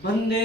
वंदे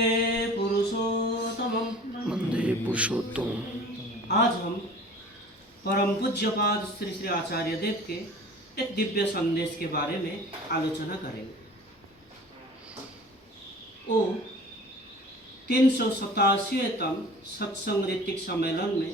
पुरुषोत्तम। वंदे पुरुषोत्तम। आज हम परम पूज्यपाद श्री श्री आचार्य देव के एक दिव्य संदेश के बारे में आलोचना करेंगे। वो 387वें सत्संग ऋतिक सम्मेलन में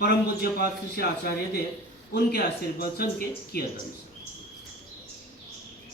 परम पूज्यपाद श्री श्री आचार्य देव उनके आशीर्वचन के कीर्तन से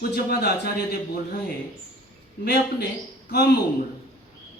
पूज्यपाद आचार्य देव बोल रहे हैं, मैं अपने कम उम्र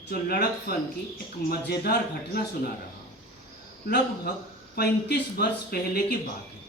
जो लड़कपन की एक मज़ेदार घटना सुना रहा हूँ। लगभग 35 वर्ष पहले की बात है।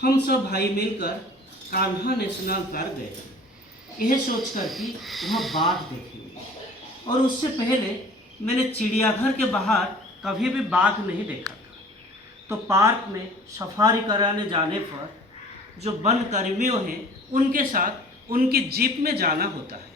हम सब भाई मिलकर कान्हा नेशनल पार्क गए थे, यह सोचकर कि वहाँ बाघ देखेंगे। और उससे पहले मैंने चिड़ियाघर के बाहर कभी भी बाघ नहीं देखा था। तो पार्क में सफारी कराने जाने पर जो वन कर्मियों हैं उनके साथ उनकी जीप में जाना होता है।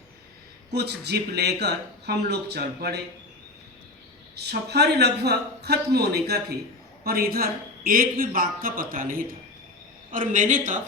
कुछ जीप लेकर हम लोग चल पड़े। सफारी लगभग खत्म होने का थी, पर इधर एक भी बाघ का पता नहीं था। और मैंने तब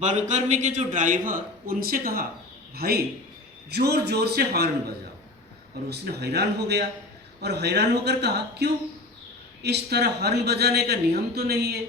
वनकर्मी के जो ड्राइवर उनसे कहा, भाई जोर जोर से हॉर्न बजाओ। और उसने हैरान हो गया और हैरान होकर कहा, क्यों, इस तरह हॉर्न बजाने का नियम तो नहीं है।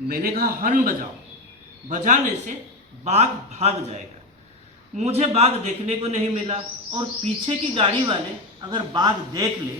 मैंने कहा, हॉर्न बजाओ, बजाने से बाघ भाग जाएगा। मुझे बाघ देखने को नहीं मिला और पीछे की गाड़ी वाले अगर बाघ देख ले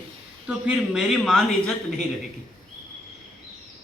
तो फिर मेरी मान इज्जत नहीं रहेगी।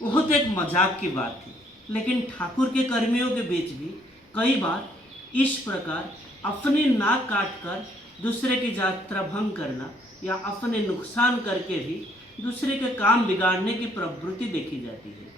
वो तो एक मजाक की बात थी, लेकिन ठाकुर के कर्मियों के बीच भी कई बार इस प्रकार अपनी नाक काट कर दूसरे की यात्रा भंग करना या अपने नुकसान करके भी दूसरे के काम बिगाड़ने की प्रवृत्ति देखी जाती है।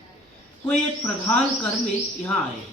कोई एक प्रधान कर्मी यहाँ आए।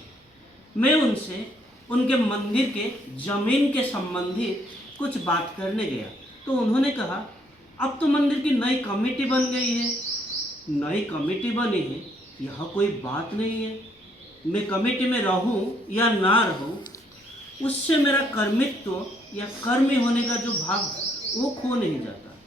मैं उनसे उनके मंदिर के जमीन के संबंधित कुछ बात करने गया तो उन्होंने कहा, अब तो मंदिर की नई कमेटी बन गई है। नई कमेटी बनी है, यह कोई बात नहीं है। मैं कमेटी में रहूं या ना रहूं, उससे मेरा कर्मित्व या कर्मी होने का जो भाव वो खो नहीं जाता।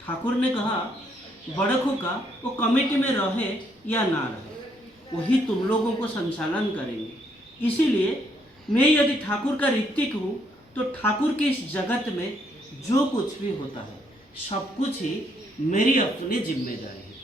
ठाकुर ने कहा, बड़कों का वो कमेटी में रहे या ना रहे, वही तुम लोगों को संचालन करेंगे। इसीलिए मैं यदि ठाकुर का ऋतिक हूँ तो ठाकुर के इस जगत में जो कुछ भी होता है सब कुछ ही मेरी अपनी जिम्मेदारी है।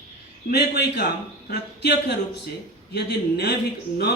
मैं कोई काम प्रत्यक्ष रूप से यदि न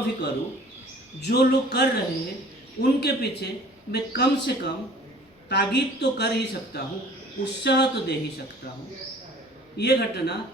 भी करूँ, जो लोग कर रहे हैं उनके पीछे मैं कम से कम ताकीद तो कर ही सकता हूँ, उत्साह तो दे ही सकता हूँ। ये घटना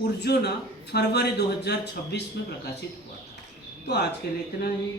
उर्जोना फरवरी 2026 में प्रकाशित हुआ था। तो आज के लिए इतना ही।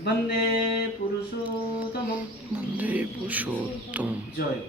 वंदे पुरुषोत्तम। वंदे पुरुषोत्तम। जय।